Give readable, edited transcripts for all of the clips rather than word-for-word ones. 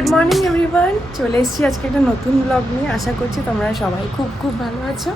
Good morning everyone, চলে এসেছি আজকে একটা নতুন ব্লগ নিয়ে। আশা করছি তোমরা সবাই খুব ভালো আছো।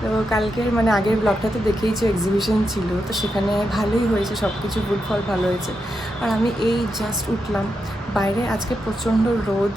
তো কালকের আগের ব্লগটা তো দেখেইছো, এক্সিবিশন ছিল, তো সেখানে ভালোই হয়েছে, সব কিছু ফুটফল ভালো হয়েছে। আর আমি এই জাস্ট উঠলাম, বাইরে আজকে প্রচণ্ড রোদ।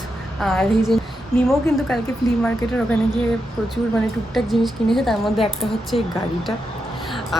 আর এই যে নিমো কিন্তু কালকে ফ্লি মার্কেটের ওখানে গিয়ে প্রচুর টুকটাক জিনিস কিনেছে, তার মধ্যে একটা হচ্ছে এই গাড়িটা।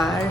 আর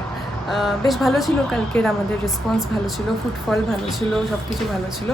বেশ ভালো ছিল কালকের, আমাদের রেসপন্স ভালো ছিল, ফুটফল ভালো ছিল, সব কিছু ভালো ছিল।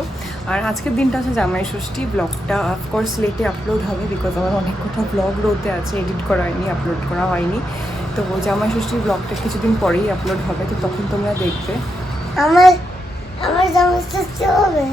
আর আজকের দিনটা আছে জামাই ষষ্ঠী। ব্লগটা অফকোর্স লেটে আপলোড হবে, বিকজ আমার অনেক কটা ব্লগ রোতে আছে, এডিট করা হয়নি, আপলোড করা হয়নি। তো জামাই ষষ্ঠীর ব্লগটা কিছুদিন পরেই আপলোড হবে, তো তখন তোমরা দেখবে। আমার জামাই ষষ্ঠী হবে।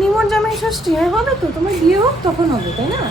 নিমোর জামাই ষষ্ঠী হবে তো, তোমার বিয়ে হোক তখন হবে, তাই না?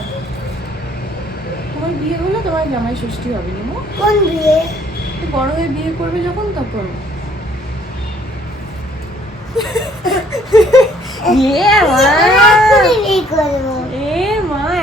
তোমার বিয়ে হলে তোমার জামাই ষষ্ঠী হবে। নিমো কোন বিয়ে? বড় হয়ে বিয়ে করবে যখন, তখন।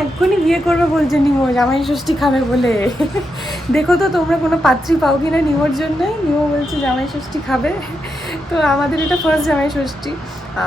এক্ষুনি বিয়ে করবে বলছে নিমো, জামাই ষষ্ঠী খাবে বলে। দেখো তো তোমরা কোনো পাত্রী পাও কিনা নিমোর জন্য। নিমো বলছে জামাই ষষ্ঠী খাবে। তো আমাদের এটা ফার্স্ট জামাই ষষ্ঠী।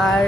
আর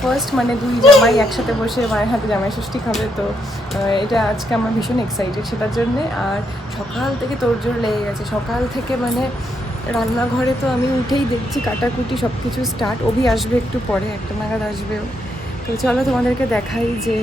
ফার্স্ট দুই জামাই একসাথে বসে মায়ের হাতে জামাই ষষ্ঠী খাবে। তো এটা আজকে আমার ভীষণ এক্সাইটেড সেটার জন্যে। আর সকাল থেকে তোড়জোড় লেগে গেছে, সকাল থেকে রান্নাঘরে তো আমি উঠেই দেখছি কাটাকুটি সব কিছু স্টার্ট। অভি আসবে একটু পরে, 1টা নাগাদ আসবেও। তো চলো তোমাদেরকে দেখাই যে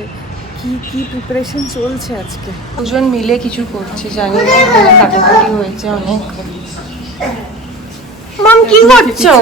কি প্রিপারেশন চলছে আজকে। দুজন মিলে কিছু করছে, জানি না, কাটাকুটি হয়েছে অনেক। মাম কি করছো?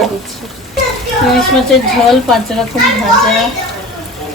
ইলিশ মাছের ঝোল, 5 রকম ভাজা,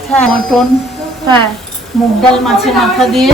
হ্যাঁ মটন, হ্যাঁ মুগ ডাল মাছের মাথা দিয়ে,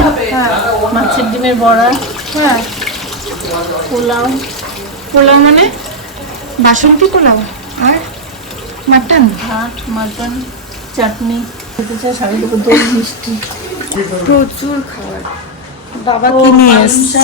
মাছের ডিমের বড়া, হ্যাঁ, পোলাও, পোলাও বাসন্তী পোলাও, আর মাটন, ভাত, মাটন, চাটনি, দই, মিষ্টি, প্রচুর খাবার। বাবা কি নিয়ে এসছে?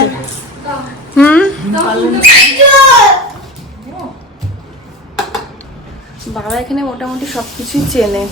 বাবা এখানে মোটামুটি সবকিছুই চেনে।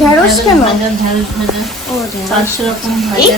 ঢেঁড়স কেন? ভাজা, ঢেঁড়স ভাজা, ও 5 রকম ভাজা।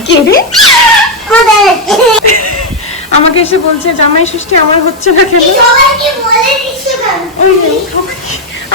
আমাকে এসে বলছে জামাই ষষ্ঠী আমার হচ্ছে না কেন?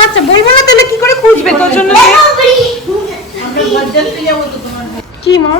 আচ্ছা বলবো না তাহলে কি করে খুঁজবে তোর জন্য? আমরা বাজারতে যাবো তো তোমার। কি মা,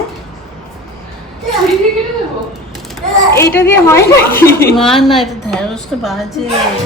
এইটা দিয়ে হয় নাকি? না এটা ঢেঁড়সটা বাজে।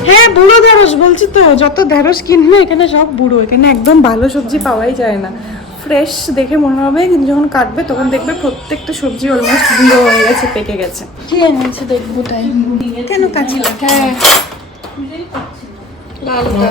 হ্যাঁ বুড়ো ঢেঁড়স বলছি তো, যত ঢেঁড়স কিনবে এখানে সব বুড়ো। এখানে একদম ভালো সবজি পাওয়াই যায় না। ফ্রেশ দেখে মনে হবে, কিন্তু যখন কাটবে তখন দেখবে প্রত্যেকটা সবজি অলমোস্ট বুড়ো হয়ে গেছে, পেকে গেছে। কি এনেছে দেখবো তাই। কেন কাছে? হ্যাঁ লালটা।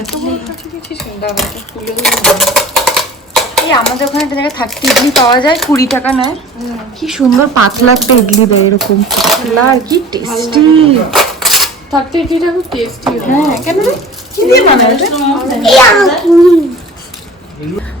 এত বড় কাঠি দিয়েছিস, দাদাকে খুলে এই আমাদের ওখানে একটা জায়গায় 30 ইডলি পাওয়া যায়, 20 টাকা নেয়। কি সুন্দর পাতলা একটা ইডলি দেয়, এরকম পাতলা, আর কি টেস্টি। 30 ইডলিটা খুব টেস্টি। হ্যাঁ কেন রে, কি দিয়ে বানায়?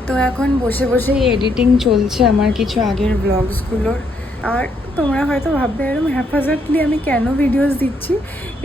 তো এখন বসে বসেই এডিটিং চলছে আমার কিছু আগের ব্লগসগুলোর। আর তোমরা হয়তো ভাববে এরকম হ্যাপাজার্টলি আমি কেন ভিডিওস দিচ্ছি।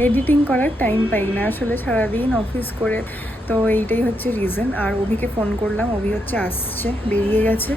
এডিটিং করার টাইম পাই না আসলে, সারাদিন অফিস করে। তো এইটাই হচ্ছে রিজন। আর অভিকে ফোন করলাম, অভি হচ্ছে আসছে, বেরিয়ে গেছে।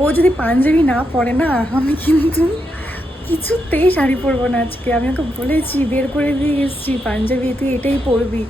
ও যদি পাঞ্জাবি না পরে না, আমি কিন্তু কিছুতেই শাড়ি পরবো না আজকে। আমি ওকে বলেছি, বের করে দিয়ে এসেছি পাঞ্জাবি, তুই এটাই পরবি।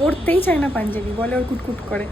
পরতেই চায় না পাঞ্জাবি, বলে ওর কুটকুট করে,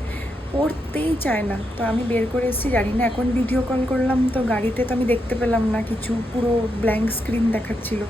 পড়তেই চায় না। তো আমি বের করে এসেছি, জানি না। এখন ভিডিও কল করলাম তো গাড়িতে, তো আমি দেখতে পেলাম না কিছু, পুরো ব্ল্যাঙ্ক স্ক্রিন দেখাচ্ছিল।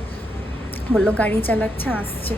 বললো গাড়ি চালাচ্ছে, আসছে,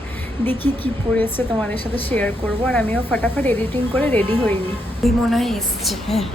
দেখি কি পড়েছে তোমাদের সাথে শেয়ার করবো। আর আমিও ফটাফট এডিটিং করে রেডি হইনি। এই মনে হয় এসছে, হ্যাঁ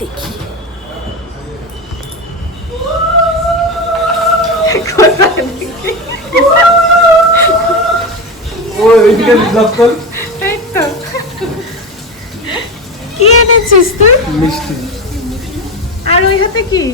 দেখি। কি এনেছিস তুই? মিষ্টি। আর ওই হাতে কি?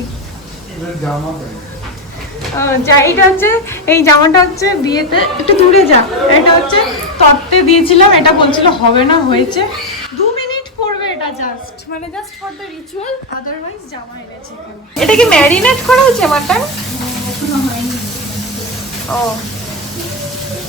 এইটা হচ্ছে, এই জামাটা হচ্ছে বিয়েতে, একটু দূরে যা। এটা হচ্ছে তত্ত্বে দিয়েছিলাম, এটা বলছিল হবে না, হয়েছে। 2 মিনিট পরবে এটা, just for the ritual. Otherwise জামা এনেছে এখানে। এটা কি ম্যারিনেট করা হচ্ছে মাটন? ও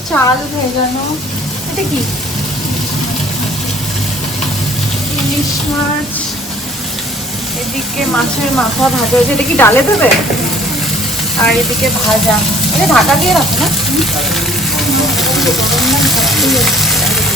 চাল ভেজানো। এটা কি? ইলিশ মাছ। এদিকে মাছের মাথা ভাজা হয়েছে, এটা কি ডালে দেবে? আর এদিকে ভাজা, এটা ঢাকা দিয়ে রাখো না।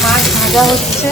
মাছ ভাজা হচ্ছে,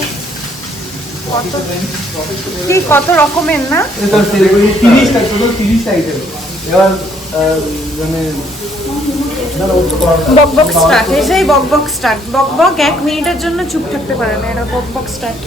কত রকমের না। 30 আইটেম। এবার মানে বক স্টার্ট, এসেই বক স্টার্ট। বক 1 মিনিটের জন্য চুপ থাকতে পারে না, এটা বক স্টার্ট।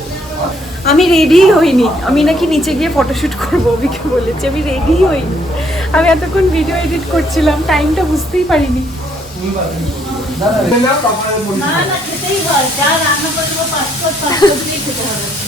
আমি রেডি হইনি, আমি নাকি নিচে গিয়ে ফটোশুট করবো, অভিকে বলেছি আমি রেডি হইনি। আমি এতক্ষণ ভিডিও এডিট করছিলাম, টাইমটা বুঝতেই পারিনি।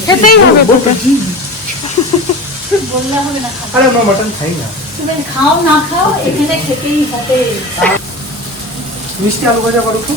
খেতেই হবে তোকে। আরে আমরা মটন খাই না। তুমি খাও না খাও, এখানে খেতেই হবে। মিষ্টি আলু ভাজা করো তো।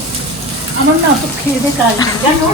আমার না তো খেয়ে দে কাজ নেই, জানো?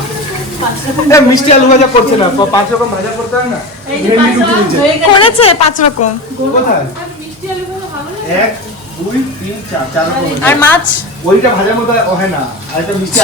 মিষ্টি আলু ভাজা করছে না, 5 রকম ভাজা করতে হয় না। এই যে পাঁচ রকম হয়ে গেছে। করেছে 5 রকম। কোথায়? মিষ্টি আলু ভাজা ভালো লাগে। 1 2 3 4 4 রকম। আর মাছ ওইটা ভাজার মধ্যে হয় না, আর এটা মিষ্টি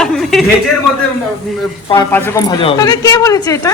আলু ভেজের মধ্যে 5 রকম ভাজা হবে। তোকে কে বলেছে এটা?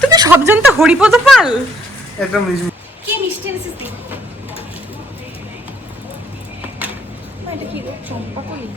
তুমি সব জানতে হরিপদ পাল। একদম কি মিষ্টি এনেছিস তুই? এটা কি চম্পা কলি?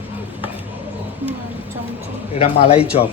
এটা মালাই চপ।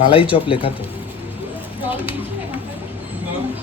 মালাই চপ লেখা তো।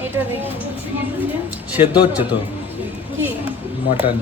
এটা দেখ সেদ্ধ হচ্ছে তো কি? মটন।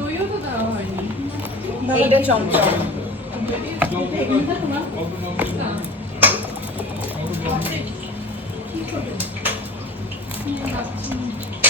এইটা চমচম।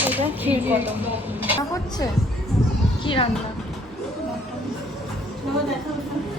এটা ক্ষীর কদম হচ্ছে। কি রান্না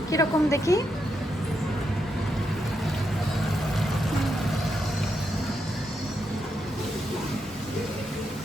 কিরকম দেখি?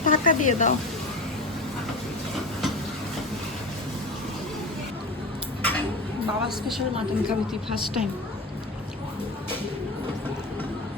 টাকা দিয়ে দাও। বাবা স্পেশাল মাটন খাবি তুই ফার্স্ট টাইম।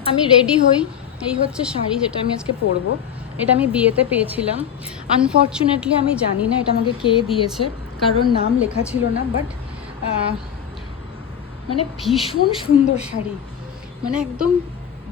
আমি রেডি হই, এই হচ্ছে শাড়ি যেটা আমি আজকে পরবো। এটা আমি বিয়েতে পেয়েছিলাম। আনফর্চুনেটলি আমি জানি না এটা আমাকে কে দিয়েছে, কারণ নাম লেখা ছিল না। বাট মানে ভীষণ সুন্দর শাড়ি, মানে একদম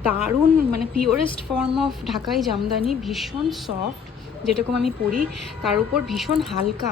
দারুণ, মানে পিওরেস্ট ফর্ম অফ ঢাকাই জামদানি, ভীষণ সফট যেরকম আমি পরি, তার উপর ভীষণ হালকা,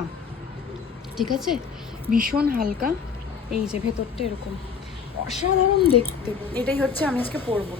ঠিক আছে, ভীষণ হালকা। এই যে ভেতরটা এরকম অসাধারণ দেখতে। এটাই হচ্ছে আমি আজকে পরবো।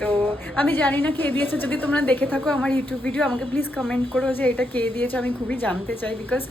তো আমি জানি না কে দিয়েছে, যদি তোমরা দেখে থাকো আমার ইউটিউব ভিডিও আমাকে প্লিজ কমেন্ট করো যে এটা কে দিয়েছে, আমি খুবই জানতে চাই। বিকজ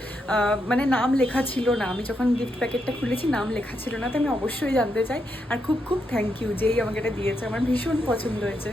মানে নাম লেখা ছিল না, আমি যখন গিফট প্যাকেটটা খুলেছি নাম লেখা ছিল না, তো আমি অবশ্যই জানতে চাই। আর খুব খুব থ্যাংক ইউ যেই আমাকে এটা দিয়েছে, আমার ভীষণ পছন্দ হয়েছে।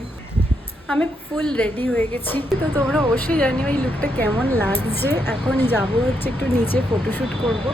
আমি ফুল রেডি হয়ে গেছি, তো তোমরা অবশ্যই জানিও এই লুকটা কেমন লাগছে। এখন যাব হচ্ছে একটু নিচে ফটোশ্যুট করব।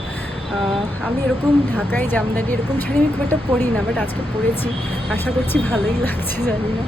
আমি এরকম ঢাকায় জামদানি এরকম শাড়ি আমি খুব একটা পরি না, বাট আজকে পরেছি, আশা করছি ভালোই লাগছে, জানি না।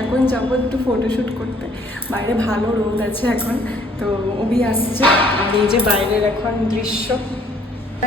এখন যাবো একটু ফটোশ্যুট করতে, বাইরে ভালো রোদ আছে এখন, তো অভি আসছে। আর এই যে বাইরের এখন দৃশ্য,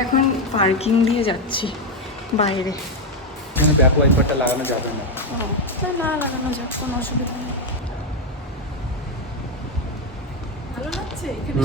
এখন পার্কিং দিয়ে যাচ্ছি বাইরে। এখানে ব্যাক ওয়াইপারটা লাগানো যাবে না। না লাগানো যাক, কোনো অসুবিধা নেই। ভালো লাগছে এখানে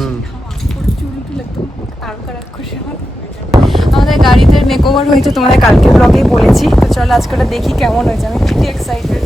পুরো চুল টুল একদম তারকা রাক্ষসের মতো হয়ে যাবে। আমাদের গাড়িতে মেকওভার হয়েছে, তোমাদের কালকে ব্লগেই বলেছি। তো চলো আজকে ওটা দেখি কেমন হয়েছে, আমি খুবই এক্সাইটেড।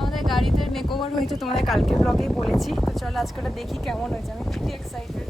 আমাদের গাড়িতে মেকওভার হয়েছে, তোমাদের কালকে ব্লগেই বলেছি। তো চলো আজকে ওটা দেখি কেমন হয়েছে, আমি খুবই এক্সাইটেড।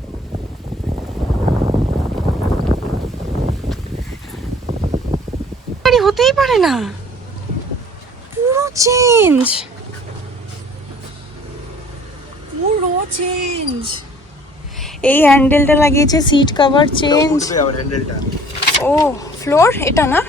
হতেই পারে না, পুরো চেঞ্জ, পুরো চেঞ্জ। এই হ্যান্ডেলটা লাগিয়েছে, সিট কভার চেঞ্জ। ও ফ্লোর এটা না?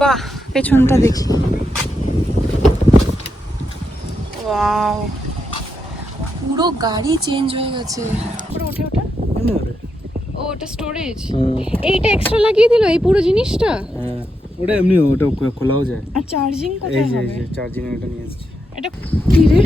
বাহ, পেছনটা দেখি। ওয়াও, পুরো গাড়ি চেঞ্জ হয়ে গেছে। পুরো উঠে ওঠা, ও ওটা স্টোরেজ। এইটা এক্সট্রা লাগিয়ে দিল এই পুরো জিনিসটা। হ্যাঁ, ওটা এমনি, ওটা খোলাও যায়। আর চার্জিং এই কোথায় যে হবে? চার্জিং এটা নিয়ে এসেছি। এটা কি রে?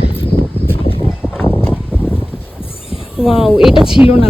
ওয়াও, এটা ছিল না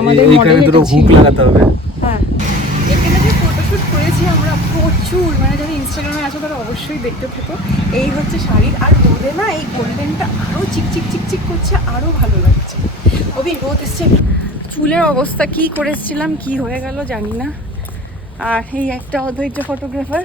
আমাদের মডেল। দুটো হুক লাগাতে হবে। হ্যাঁ, এখানে যে ফটোশুট করেছি আমরা প্রচুর, মানে যারা ইনস্টাগ্রামে আছো তারা অবশ্যই দেখতে থাকো। এই হচ্ছে শাড়ির, আর রোদে না এই গোল্ডেনটা আরও চিকচিক চিকচিক করছে, আরও ভালো লাগছে। অবি রোদ এসছে। চুলের অবস্থা কি করেছিলাম, কি হয়ে গেল জানি না। আর এই একটা অধৈর্য ফটোগ্রাফার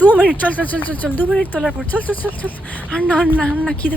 2 মিনিট, চল চল চল চল চল, 2 মিনিট তোলার পর চল চল চল চল, আর না না না, খিদে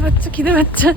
পাচ্ছে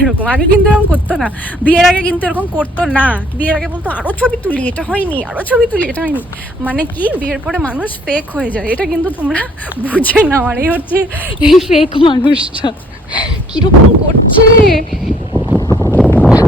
এরকম। আগে কিন্তু এরকম করতো না, বিয়ের আগে কিন্তু এরকম করতো না। বিয়ের আগে বলতো আরও ছবি তুলি, এটা হয়নি, আরও ছবি তুলি, এটা হয়নি। মানে কি, বিয়ের পরে মানুষ ফেক হয়ে যায়, এটা কিন্তু তোমরা বুঝে নাও। আর এই হচ্ছে এই ফেক মানুষটা কীরকম করছে।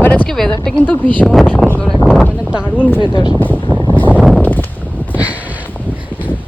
আর আজকে ওয়েদারটা কিন্তু ভীষণ সুন্দর, একদম মানে দারুণ ওয়েদার।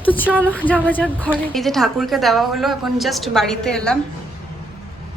তো চলো যাওয়া যাক ঘরে। এই যে ঠাকুরকে দেওয়া হলো, এখন জাস্ট বাড়িতে এলাম।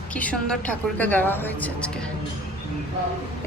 কি সুন্দর ঠাকুরকে দেওয়া হয়েছে আজকে।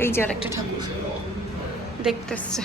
এই যে আরেকটা ঠাকুর দেখতে এসছে।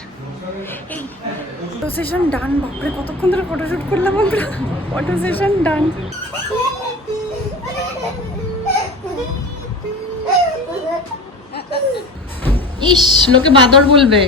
এই ফটো সেশন ডান। বাপরে কতক্ষণ ধরে ফটোশুট করলাম আমরা। ফটো সেশন ডান। ইস, লোকে বাদর বলবে।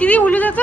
দিদি উলে যেত।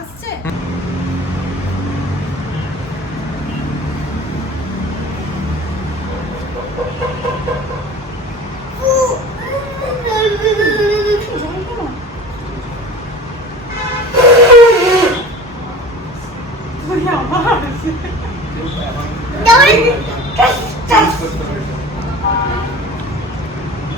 আসছে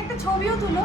একটা ছবিও তুলো।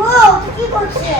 ও কি করছে?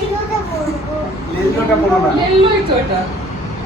লেলোটা বলবো। লেলোটা বলো না। লেল্লোই তো এটা।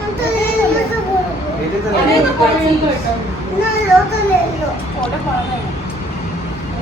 আমি তো লেলোটা বলবো। এটা তো আরে লেলো। তো লেল্লো এটা। না লোটা লেলো। ওটা পারা যায় না।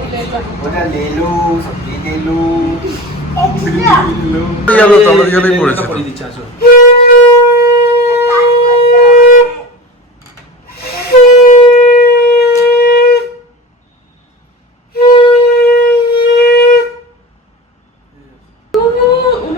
এই লেল্লো। ওটা লেলো, সবজি লেলো। এক্সট্রা। লেলো। গেলো তো, আমরা গেলেই পড়েছে। করে দিচ্ছি, আসো।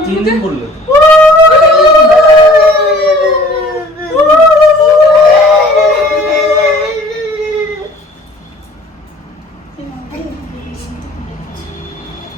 তিন দিন বললো।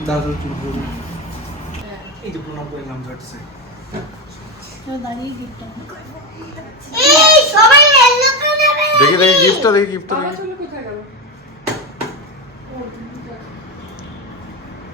দাদু চুপ করুন। এই যে প্রণাম করলাম জটসে। এই সবাই লেলোটা নেবে। দেখি দেখি গিফটটা দেখি, গিফটটা বাবা দেখি। চলো কোথায় গেল?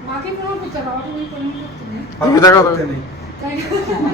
মাকে প্রণাম করতে হবে, বাবাকে ওই প্রণাম করতে নেই। তুমি দেখাও তো। নেই। তাই না?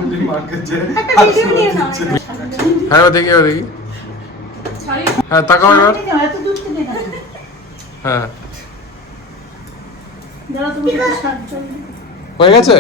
উনি মাকে যে একটা ভিডিও নিয়ে নাও। হ্যাঁ এবার দেখি, এবার দেখি। ছাড়ি। হ্যাঁ তাকাও এবার। হ্যাঁ হয়ে গেছে।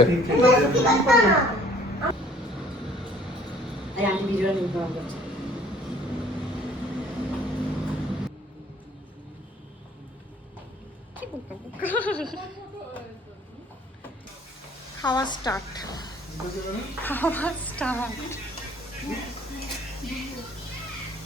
খাওয়া স্টার্ট।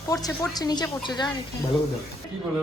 পড়ছে পড়ছে, নিচে পড়ছে, যা রেখে। ভালো কথা। কি বলে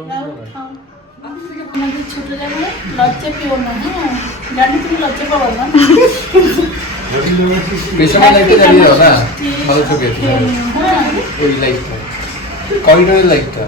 আমাদের ছোট জায়গায় লজ্জা পেও না, হ্যাঁ জানি তুমি লজ্জা পাবো না। পেছনে লাইটটা জ্বালিয়ে দাও না, ভালো ছবি আছে। ওই লাইটটা, করিডোরের লাইটটা।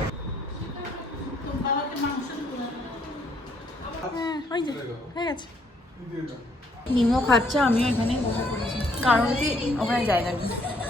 হয়ে গেছে। নিমো খাচ্ছে, আমিও এখানে বসে পড়েছি, কারণ কি ওখানে জায়গা নেই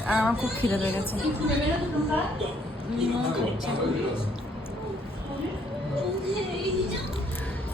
আর আমার খুব খিদে পেয়ে গেছে। নিমো খাচ্ছে।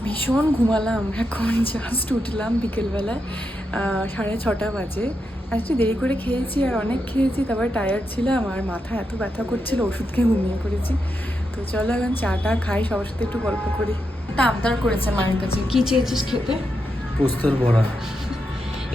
ভীষণ ঘুমালাম, এখন জাস্ট উঠলাম বিকেলবেলায়, 6:30 বাজে। আজকে দেরি করে খেয়েছি আর অনেক খেয়েছি, তারপরে টায়ার্ড ছিলাম আর মাথা এত ব্যথা করছিল, ওষুধ খেয়ে ঘুমিয়ে পড়েছি। তো চলো এখন চাটা খাই, সবার সাথে একটু গল্প করি। একটা আবদার করেছে মায়ের কাছে, কি চেয়েছিস খেতে? পোস্তর বড়া।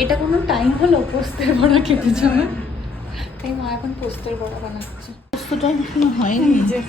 এটা কোনো টাইম হলো পোস্তের বড়া খেতে যাবে? তাই মা এখন পোস্তের বড়া বানাচ্ছে। পোস্তটা এখনো হয়নি। যে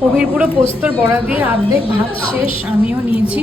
কবির পুরো পোস্তর বড়া দিয়ে অর্ধেক ভাত শেষ, আমিও নিয়েছি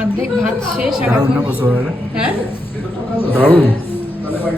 অর্ধেক ভাত শেষ। আর দারুণ এখন না পোস্তর বড়া? হ্যাঁ, দারুণ।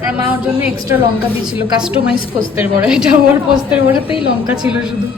আর মা ওর জন্য এক্সট্রা লঙ্কা দিয়েছিল, কাস্টমাইজ পোস্তের বড়া। এটা ওর পোস্তের বড়াতেই লঙ্কা ছিল শুধু।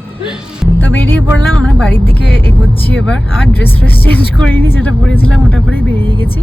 তো বেরিয়ে পড়লাম, আমরা বাড়ির দিকে এগোচ্ছি এবার। আর ড্রেস ফ্রেস চেঞ্জ করিনি, যেটা পরেছিলাম ওটা পরেই বেরিয়ে গেছি।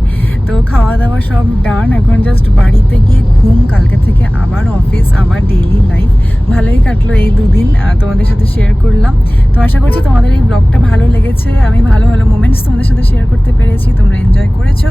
তো খাওয়া দাওয়া সব ডান, এখন জাস্ট বাড়িতে গিয়ে ঘুম। কালকে থেকে আবার অফিস, আবার ডেইলি লাইফ। ভালোই কাটলো এই দুদিন, তোমাদের সাথে শেয়ার করলাম। তো আশা করছি তোমাদের এই ব্লগটা ভালো লেগেছে, আমি ভালো ভালো মোমেন্টস তোমাদের সাথে শেয়ার করতে পেরেছি, তোমরা এনজয় করেছো।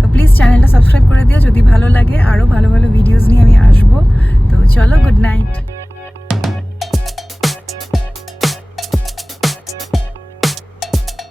তো প্লিজ চ্যানেলটা সাবস্ক্রাইব করে দিও যদি ভালো লাগে, আরও ভালো ভালো ভিডিওস নিয়ে আমি আসবো। তো চলো, গুড নাইট।